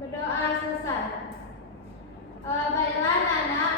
Berdoa selesai. Baiklah anak-anak,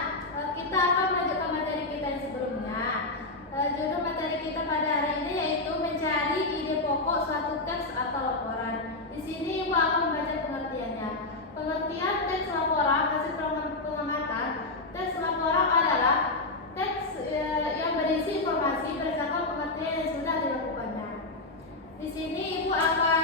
kita akan melanjutkan materi kita yang sebelumnya. Judul materi kita pada hari ini yaitu mencari ide pokok suatu teks atau laporan. Di sini Ibu akan membaca pengertiannya. Pengertian teks laporan hasil pengamatan. Teks laporan adalah teks yang berisi informasi berdasarkan pengertian yang sudah dilakukannya. Di sini Ibu akan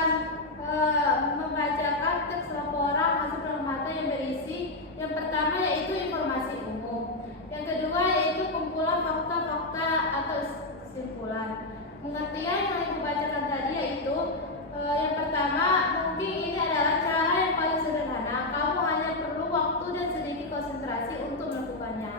membacakan teks laporan hasil pengamatan yang berisi yang pertama yaitu informasi umum, yang kedua yaitu kumpulan fakta-fakta atau kesimpulan. Pengertian yang Ibu bacakan tadi yaitu yang pertama, mungkin ini adalah cara yang paling sederhana, kamu hanya perlu waktu dan sedikit konsentrasi untuk melakukannya.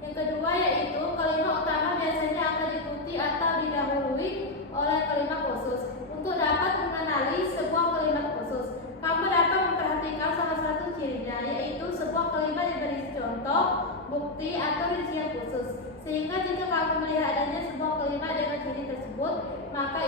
Yang kedua yaitu kalimat utama biasanya akan diikuti atau didahului oleh kalimat khusus. Untuk dapat mengenali sebuah kalimat khusus, kamu dapat memperhatikan salah satu cirinya, yaitu sebuah kalimat yang berisi contoh, bukti, atau rincian khusus. Sehingga jika kamu melihat adanya sebuah kalimat dengan ciri tersebut, maka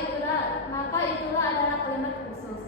itulah adalah kalimat khusus.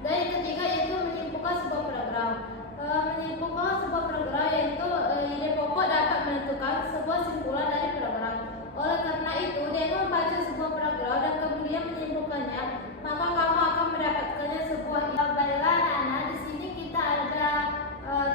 Dan yang ketiga yaitu menyimpulkan sebuah paragraf. Menyimpulkan sebuah paragraf yaitu ide pokok dapat menentukan sebuah simpulan dari paragraf. Oleh karena itu, dengan membaca sebuah paragraf dan kemudian menyimpulkannya, maka kamu akan mendapatkannya sebuah baiklah anak-anak. Di sini kita ada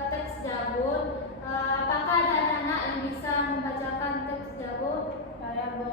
teks Jabun. Apakah ada anak-anak yang bisa membacakan teks Jabun? Saya Bu.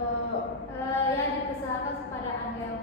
Yang dipersilakan kepada Angel.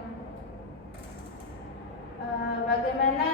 Bagaimana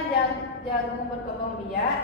jagung berkembang biak?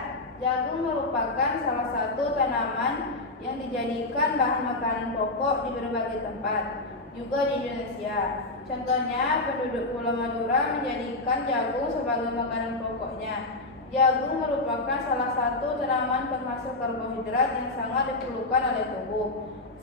Jagung merupakan salah satu tanaman yang dijadikan bahan makanan pokok di berbagai tempat, juga di Indonesia. Contohnya, penduduk Pulau Madura menjadikan jagung sebagai makanan pokoknya. Jagung merupakan salah satu tanaman penghasil karbohidrat yang sangat diperlukan oleh tubuh.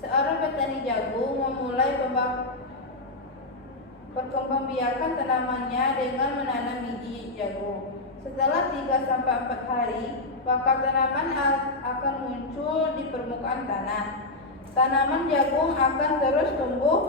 Seorang petani jagung memulai perkembangbiakan tanamannya dengan menanam biji jagung. Setelah 3-4 hari, bakal tanaman akan muncul di permukaan tanah. Tanaman jagung akan terus tumbuh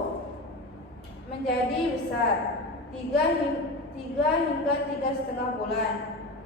menjadi besar 3 hingga 3,5 bulan.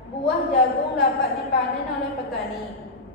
Buah jagung dapat dipanen oleh petani.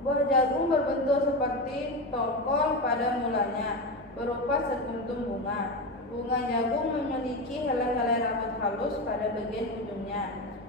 Buah jagung berbentuk seperti tongkol pada mulanya, berupa sekuntum bunga. Bunga jagung memiliki helai-helai rambut halus pada bagian ujungnya.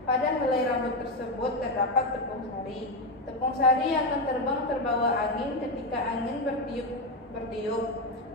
Pada helai rambut tersebut terdapat tepung sari. Tepung sari akan terbang terbawa angin ketika angin bertiup.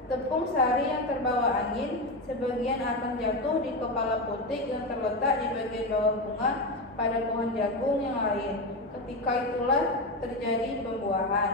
Tepung sari yang terbawa angin sebagian akan jatuh di kepala putik yang terletak di bagian bawah bunga pada pohon jagung yang lain. Ketika itulah terjadi pembuahan.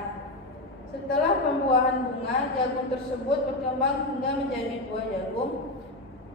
Setelah pembuahan bunga, jagung tersebut berkembang hingga menjadi buah jagung.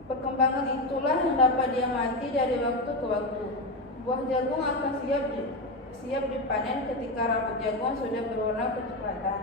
Perkembangan itulah yang dapat diamati dari waktu ke waktu. Buah jagung akan siap dipanen ketika rambut jagung sudah berwarna kecoklatan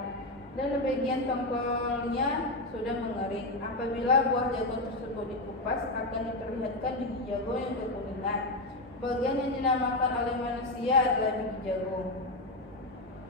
dan bagian tongkolnya sudah mengering. Apabila buah jagung tersebut dikupas, akan diperlihatkan biji jagung yang kekuningan. Bagian yang dinamakan oleh manusia adalah biji jagung.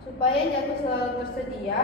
Supaya jagung selalu tersedia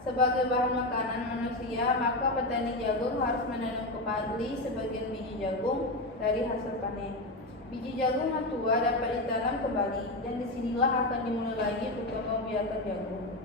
sebagai bahan makanan manusia, maka petani jagung harus menanam kembali sebagian biji jagung dari hasil panen. Biji jagung yang tua dapat ditanam kembali, dan disinilah akan dimulai lagi perkembangbiakan jagung.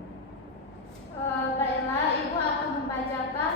Baiklah, Ibu akan membacakan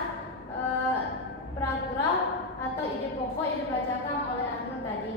paragraf atau ide pokok yang dibacakan oleh Angel tadi.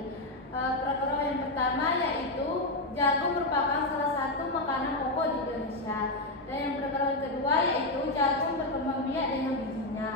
Paragraf yang pertama yaitu jagung merupakan salah satu makanan pokok di Indonesia. Dan yang paragraf yang kedua yaitu jagung berkembang biak dengan bijinya.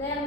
Dan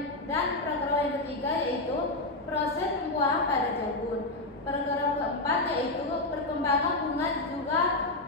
paragraf yang ketiga yaitu proses pembuahan pada jagung. Paragraf keempat yaitu perkembangan bunga juga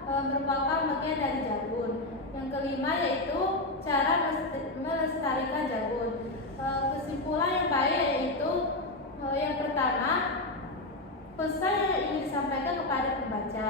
merupakan bagian dari jagung. Yang kelima yaitu cara melestarikan jagung. Kesimpulan yang baik yaitu yang pertama, pesan yang ingin disampaikan kepada pembaca.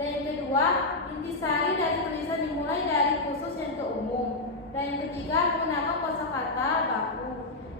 Dan yang kedua, intisari dari tulisan dimulai dari khusus yang ke umum. Dan yang ketiga, menggunakan kosakata baku.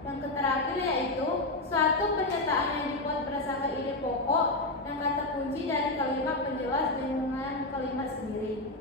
Yang terakhir yaitu suatu pernyataan yang dibuat berdasarkan ide pokok yang kata kunci dari kalimat penjelas dengan kalimat sendiri.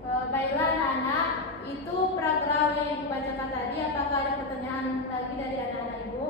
Baiklah anak-anak, itu paragraf yang dibacakan tadi. Apakah ada pertanyaan lagi dari anak-anak Ibu?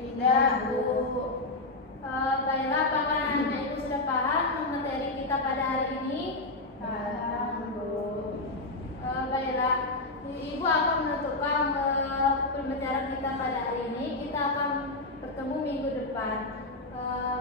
Tidak, Bu. Baiklah, apakah anak-anak ibu sudah paham materi kita pada hari ini? Paham, Bu. Baiklah, ibu akan menentukan pembelajaran kita pada hari ini. Kita akan bertemu minggu depan.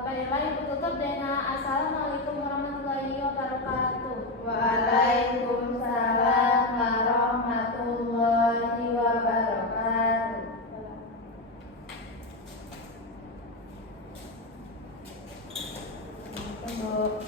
Baiklah, ibu tutup dengan Assalamualaikum warahmatullahi wabarakatuh. Waalaikumsalam warahmatullahi wabarakatuh. Bu.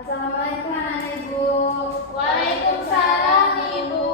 Assalamualaikum anak-anak ibu. Waalaikumsalam ibu.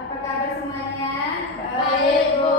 Apa kabar semuanya? Baik, Bu.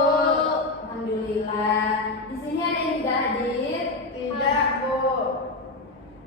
Alhamdulillah. Di sini ada yang tidak hadir? Tidak, Bu.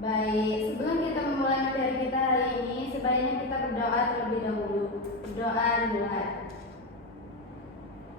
Baik, sebelum kita memulai materi kita hari ini, sebaiknya kita berdoa terlebih dahulu. Berdoa dimulai.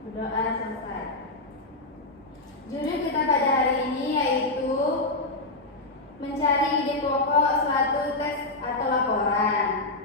Berdoa selesai. Judul kita pada hari ini yaitu mencari ide pokok suatu teks atau laporan.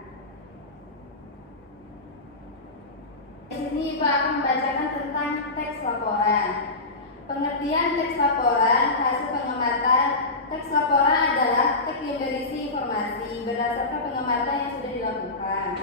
Di sini Ibu akan membacakan tentang teks laporan. Pengertian teks laporan, hasil pengamatan. Teks laporan adalah teks yang berisi informasi berdasarkan pengamatan yang sudah dilakukan.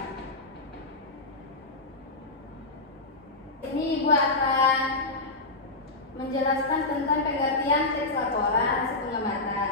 Ini Ibu akan menjelaskan tentang pengertian teks laporan, hasil pengamatan.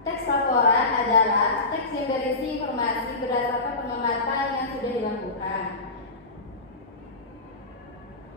Teks laporan adalah teks yang berisi informasi berdasarkan pengamatan yang sudah dilakukan.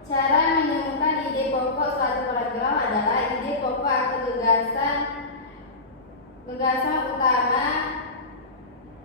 Cara menemukan ide pokok suatu paragraf adalah ide pokok atau gagasan utama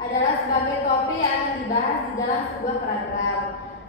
adalah sebagai topik yang akan dibahas di dalam sebuah paragraf.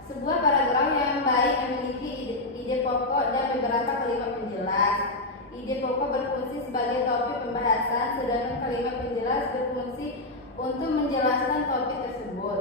Sebuah paragraf yang baik memiliki ide pokok dan beberapa kalimat penjelas. Ide pokok berfungsi sebagai topik pembahasan, sedangkan kalimat penjelas berfungsi untuk menjelaskan topik tersebut.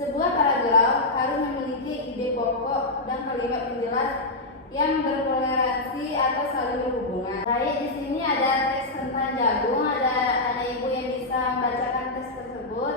Sebuah paragraf harus memiliki ide pokok dan kalimat penjelas yang berkolerasi atau saling berhubungan. Baik, di sini ada teks tentang jagung. Ada anak ibu yang bisa membacakan teks tersebut?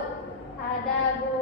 Ada, Bu.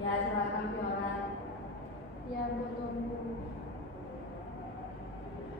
Ya, silakan Viola. Ya, Bu.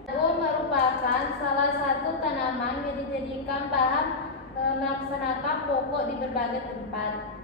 Jagung merupakan salah satu tanaman yang dijadikan bahan melaksanakan pokok di berbagai tempat,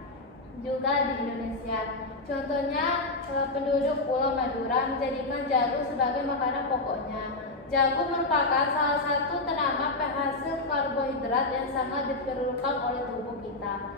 juga di Indonesia. Contohnya, penduduk Pulau Madura menjadikan jagung sebagai makanan pokoknya. Jagung merupakan salah satu tanaman penghasil karbohidrat yang sangat diperlukan oleh tubuh kita.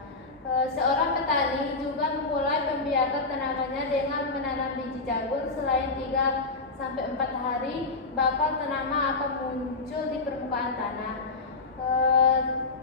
Seorang petani juga memulai pembiakan tanamannya dengan menanam biji jagung. Selain 3-4 hari, bakal tanaman akan muncul di permukaan tanah.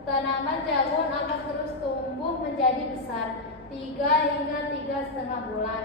Tanaman jagung akan terus tumbuh menjadi besar 3 hingga 3,5 bulan.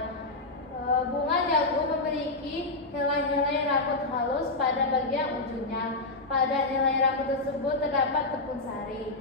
Bunga jagung memiliki helai-helai rambut halus pada bagian ujungnya. Pada helai rambut tersebut terdapat tepung sari.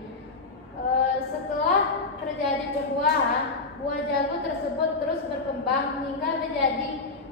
Setelah terjadi pembuahan, buah jagung tersebut terus berkembang hingga menjadi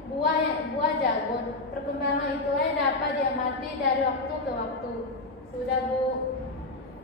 buah jagung. Perkembangan itulah yang dapat diamati dari waktu ke waktu. Sudah, Bu.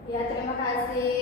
Ya, terima kasih.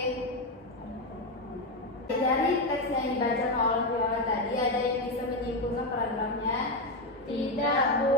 Dari teks yang dibacakan oleh Viola tadi, ada yang bisa menyimpulkan paragrafnya? Tidak, Bu.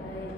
Baik.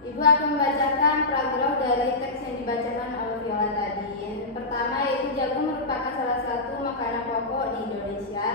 Ibu akan membacakan paragraf dari teks yang dibacakan oleh Viola tadi. Yang pertama yaitu jagung merupakan salah satu makanan pokok di Indonesia.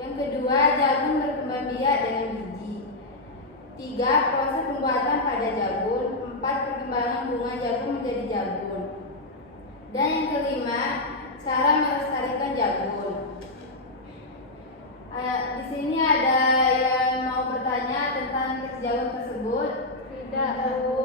Yang kedua, jagung berkembang biak dengan biji. 3. Proses pembuatan pada jagung. 4. Perkembangan bunga jagung menjadi jagung. Dan yang kelima, cara melestarikan jagung. Di sini ada yang mau bertanya tentang teks jagung tersebut? Tidak, Bu.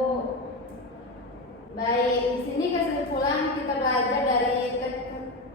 Baik, di sini kesimpulan kita belajar dari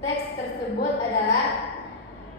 teks tersebut adalah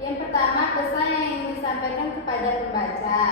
yang pertama, pesan yang ingin disampaikan kepada pembaca.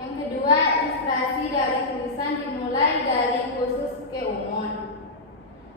Yang kedua, ilustrasi dari tulisan dimulai dari khusus ke umum.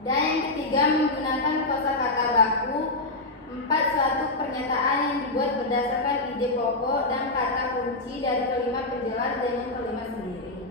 Dan yang ketiga, menggunakan kosakata baku. 4. Suatu pernyataan yang dibuat berdasarkan ide pokok dan kata kunci dari kalimat penjelas dengan kalimat sendiri.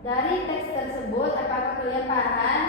Dari teks tersebut, apakah kalian paham?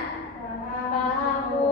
Paham, Bu.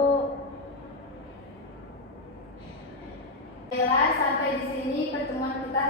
Baiklah, sampai di sini pertemuan kita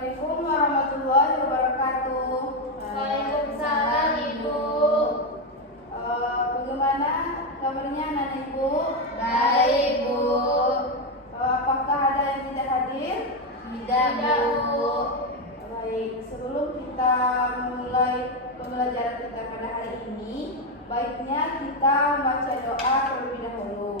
Baiknya kita membaca doa terlebih dahulu.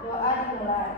Doa dimulai.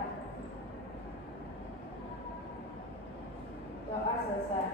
Doa selesai.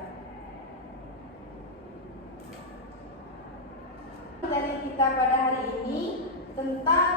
Dari kita pada hari ini tentang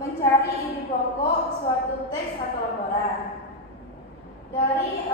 mencari ide pokok suatu teks atau laporan. Dari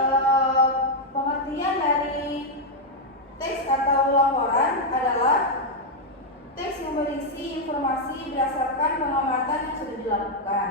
pengertian dari teks atau laporan adalah teks yang berisi informasi berdasarkan pengamatan yang sudah dilakukan.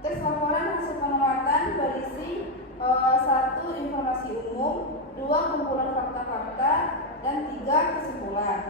Teks laporan hasil pengamatan berisi 1. Informasi umum, 2. Kumpulan fakta-fakta, dan 3. Kesimpulan.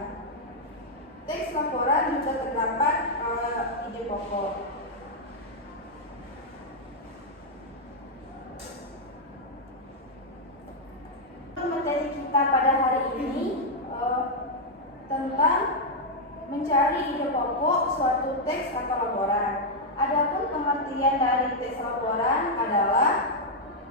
Teks laporan juga terdapat ide pokok. Materi kita pada hari ini tentang mencari ide pokok suatu teks atau laporan. Adapun pengertian dari teks laporan adalah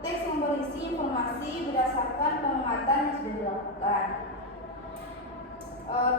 teks yang berisi informasi berdasarkan pengamatan yang sudah dilakukan.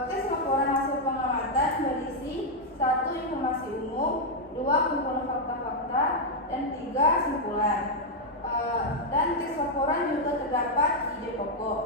Teks laporan hasil pengamatan berisi 1. Informasi umum, 2. Kumpulan fakta-fakta, dan 3. Kesimpulan. Dan teks laporan juga terdapat ide pokok.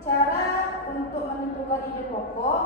Cara untuk menentukan ide pokok,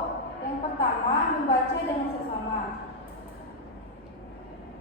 yang pertama membaca dengan sesama.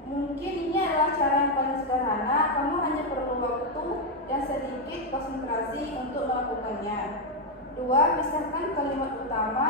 Mungkin ini adalah cara yang paling sederhana, kamu hanya perlu waktu dan sedikit konsentrasi untuk melakukannya. 2. Pisahkan kalimat utama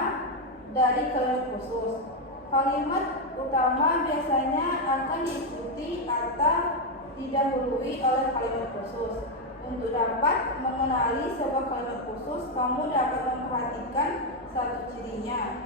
dari kalimat khusus. Kalimat utama biasanya akan diikuti atau didahului oleh kalimat khusus. Untuk dapat mengenali sebuah kalimat khusus, kamu dapat memperhatikan satu cirinya,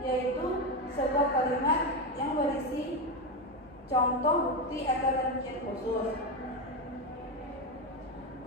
yaitu sebuah kalimat yang berisi contoh, bukti, atau rincian khusus.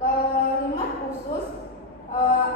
Kalimat khusus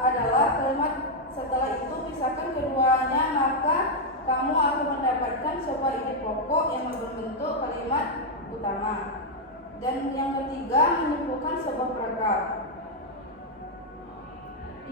adalah kalimat setelah itu pisahkan keduanya, maka kamu akan mendapatkan sebuah ide pokok yang berbentuk kalimat utama. Dan yang ketiga, menyimpulkan sebuah paragraf.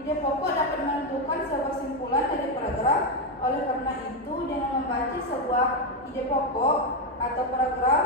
Ide pokok dapat menentukan sebuah simpulan dari paragraf. Oleh karena itu, dengan membaca sebuah ide pokok atau paragraf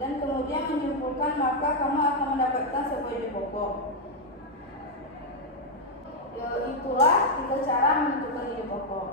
dan kemudian menyimpulkan, maka kamu akan mendapatkan sebuah ide pokok. Itulah 3 cara menentukan ide pokok.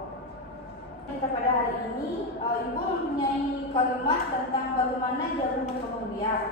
Kita pada hari ini, Ibu mempunyai kalimat tentang bagaimana jagung berkembang biak.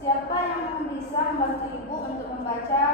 Siapa yang bisa membantu Ibu untuk membaca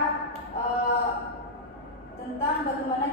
tentang bagaimana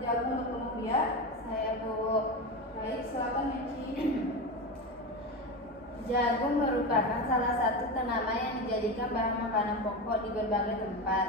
jagung berkembang biak? Saya, Bu. Baik, silakan Meci. Jagung merupakan salah satu tanaman yang dijadikan bahan makanan pokok di berbagai tempat,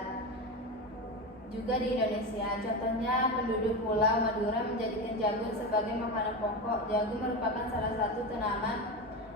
juga di Indonesia. Contohnya, penduduk Pulau Madura menjadikan jagung sebagai makanan pokok. Jagung merupakan salah satu tanaman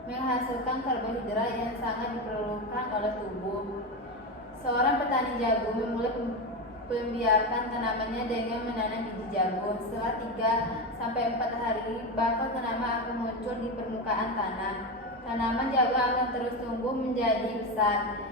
menghasilkan karbohidrat yang sangat diperlukan oleh tubuh. Seorang petani jagung memulai pembiakan tanamannya dengan menanam biji jagung. Setelah 3-4 hari, bakal tanaman akan muncul di permukaan tanah. Tanaman jagung akan terus tumbuh menjadi besar.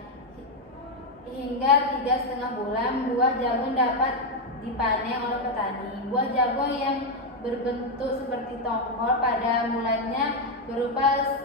Hingga 3,5 bulan, buah jagung dapat dipanen oleh petani. Buah jagung yang berbentuk seperti tongkol pada mulanya berupa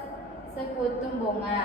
sekutum bunga.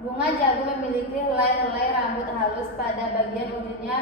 Bunga jagung memiliki helai-helai rambut halus pada bagian ujungnya.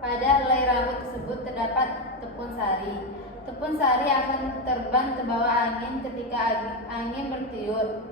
Pada helai rambut tersebut terdapat tepung sari. Tepung sari akan terbang terbawa angin ketika angin bertiup.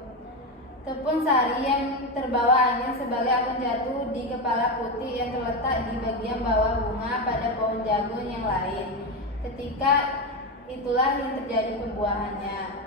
Tepung sari yang terbawa angin sebagai akan jatuh di kepala putih yang terletak di bagian bawah bunga pada pohon jagung yang lain. Ketika itulah yang terjadi pembuahannya.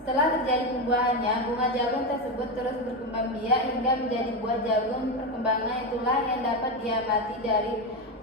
Setelah terjadi pembuahannya, bunga jagung tersebut terus berkembang biak hingga menjadi buah jagung. Perkembangan itulah yang dapat diamati dari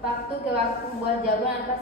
waktu ke waktu buah jagung atas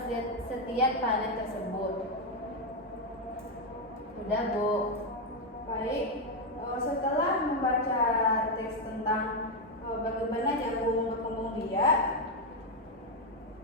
setiap panen tersebut. Sudah, Bu. Baik, setelah membaca teks tentang bagaimana jagung berkembang biak,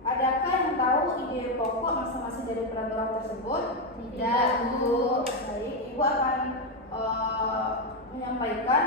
adakah yang tahu ide pokok masing-masing dari paragraf tersebut? Tidak, Bu. Baik, Ibu akan menyampaikan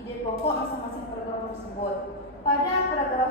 ide pokok masing-masing paragraf tersebut. Pada paragraf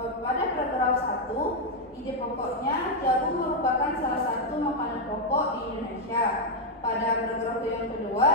Pada paragraf 1, ide pokoknya jagung merupakan salah satu makanan pokok di Indonesia. Pada paragraf yang kedua,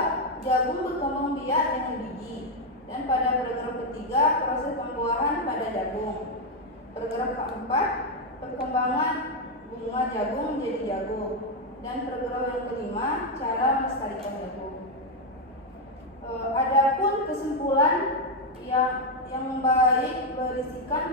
jagung berkembang biak dengan biji. Dan pada paragraf ketiga, proses pembuahan pada jagung. Paragraf keempat, perkembangan bunga jagung menjadi jagung. Dan paragraf yang kelima, cara melestarikan jagung. Adapun kesimpulan yang baik berisikan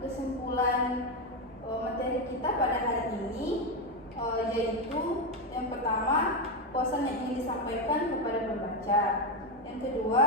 kesimpulan materi kita pada hari ini, yaitu yang pertama, pesan yang ingin disampaikan kepada pembaca. Yang kedua,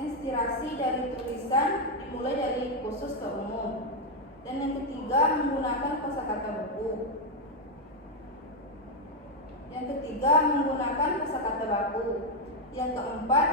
inspirasi dari tulisan dimulai dari khusus ke umum. Dan yang ketiga, menggunakan kosakata buku. Yang ketiga, menggunakan kosakata baku. Yang keempat,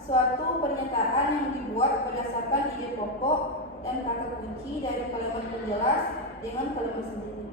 suatu pernyataan yang dibuat berdasarkan ide pokok dan kata kunci dari kalimat penjelas dengan kalimat sendiri.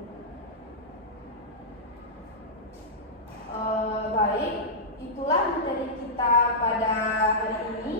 Baik, itulah materi kita pada hari ini.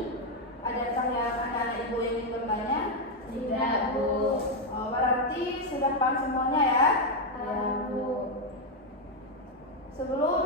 Adakah yang anak-anak ibu yang ingin bertanya? Tidak, Bu. Berarti sudah paham semuanya ya? Ya, Bu. Sebelum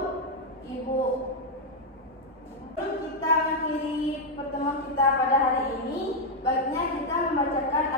kita mengakhiri pertemuan kita pada hari ini, baiknya kita membacakan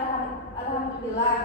alhamdulillah.